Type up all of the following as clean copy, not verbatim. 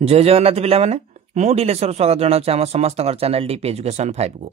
जय जगन्नाथ पिला माने मु डिलेश्वर स्वागत जनाऊँ आम समस्त चैनल डीप एजुकेशन 5 को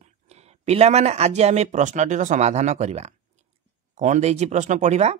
पिला माने आज आम प्रश्नटीर समाधान करवा कौन देइछि प्रश्न पढ़िबा।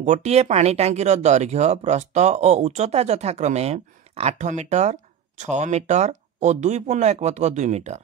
गोटे पानी टांकीर दैर्घ्य प्रस्थ और उच्चता यथाक्रमे 8 मीटर 6 मीटर और 2.1 मीटर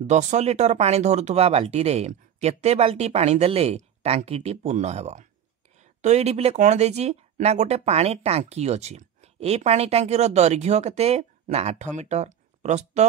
10 लिटर पानी धरुवा बाल्टी रे केते बाल्टी पानी देले टांकीटी पूर्ण हेबो। तो ये पिले कौन देइछि ना गोटे पानी टांकी अच्छी ये पानी टांकीर दैर्घ्य केते ना 8 मीटर प्रस्थ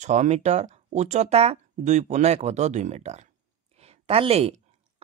6 मीटर उच्चता 2.1 मीटर। ताले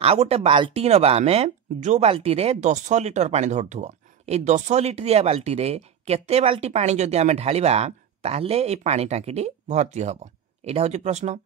आ गोटे बाल्टी नबा आमे जो बाल्टी रे 10 लिटर पानी धरुथुव ये 10 लिटरिया बाल्टी रे केते बाल्टी पानी जदि आमे ढालिबा ताले ये पानी टांकीटी भर्ती हबो। एटा होची प्रश्न।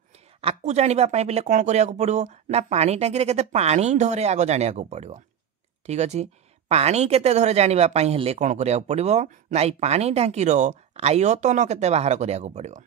आकु जानिबा पई पिले कोन करिया को पड़िबो ना पानी टांकी रे केते पानी धरे आगो जानिया को पड़िबो। ठीक अछि पानी केते धरे जानिबा पई हेले कोन करिया को पड़िबो ना ई पानी टांकीर आयतन केते बाहर करिया को पड़िबो।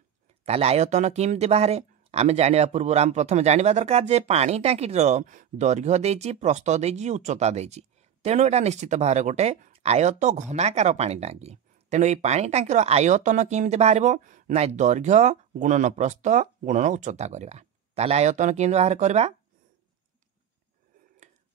ताले आयतन किमति बाहरे आमे जानिबा पूर्व आम प्रथम जानिबा दरकार जे पानी टांकीर दैर्घ्य देइछि प्रस्थ देइछि उच्चता देइछि तेणु एटा निश्चित भारे गोटे आयत घनाकार पानी टांकी। तेणु ये पानी टांकीर आयतन किमति बाहरिबो ना दैर्घ्य गुणन प्रस्थ गुणन उच्चता करबा। ताले आयतन किमति बाहर करबा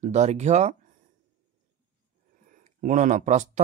दैर्घ्य गुणन प्रस्थ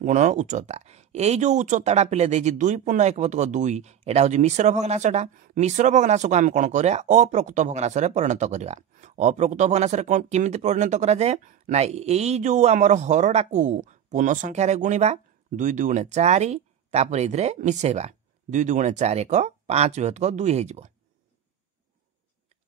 गुणन उच्चता। ये जो उच्चताटा पिले देइछि 2.1 एटा होछि मिश्र भग्नांशटा। मिश्र भग्नांश को आम कोन करिया अप्रकृत भग्नांश रे परिणत करिया। अप्रकृत भग्नांश रे कोन किमिति परिणत करा जाय ना एई जो हमर हरडा को पूर्ण संख्या रे गुणिबा 2 2 गुणे 4 तापर इधरे मिसेबा 2 2 गुणे 4 1 5 2 हे जिवो।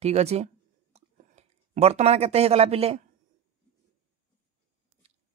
ठीक अछि वर्तमान केते हे गला पिले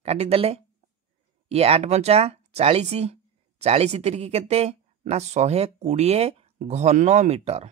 काटी देले ये 8 पंचा 40 40 तिरकी केते ना 120 घन मीटर।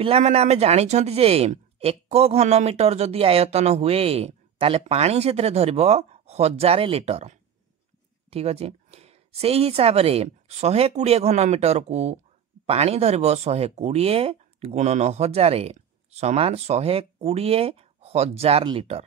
पिला माने आमे जानि छंती जे 1 घन मीटर जदि आयतन हुए ताले पानी सेतरे धरिबो 1000 लिटर। ठीक अछि से हिसाब रे 120 घन मीटर को पानी धरिबो 120 गुणन 1000 समान 120,000 लिटर।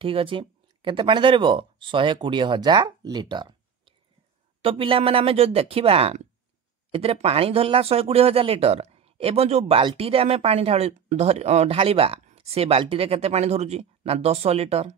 ठीक अछि केते पानी धरिबो 120,000 लिटर। तो पिला माने आमे जो देखिबा एतरे पानी धरला 120,000 लिटर एवं जो बाल्टी रे आमे पानी ढालिबा से बाल्टी रे केते पानी धरुची ना 10 लिटर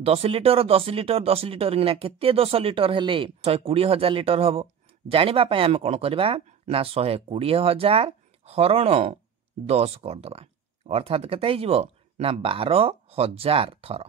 10 लिटर 10 लिटर 10 लिटर ना केते 10 लिटर हेले 120,000 लिटर हबो। जानिबा पय आमे कोन करबा ना 120,000 हरण 10 कर दबा अर्थात केते हो जिवो ना 12,000 थर।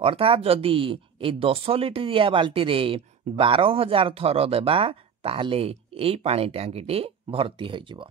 अर्थात जदि ए 10 लिटरिया बाल्टी रे 12,000 थर देबा ताले एई पानी टांकीटी भर्ती हो जिवो।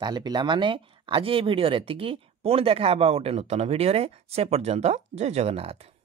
ताले पिला माने आज ए वीडियो रे एतिकी पुणी देखा बा गोटे नूतन वीडियो रे से पर्यंत जय जगन्नाथ।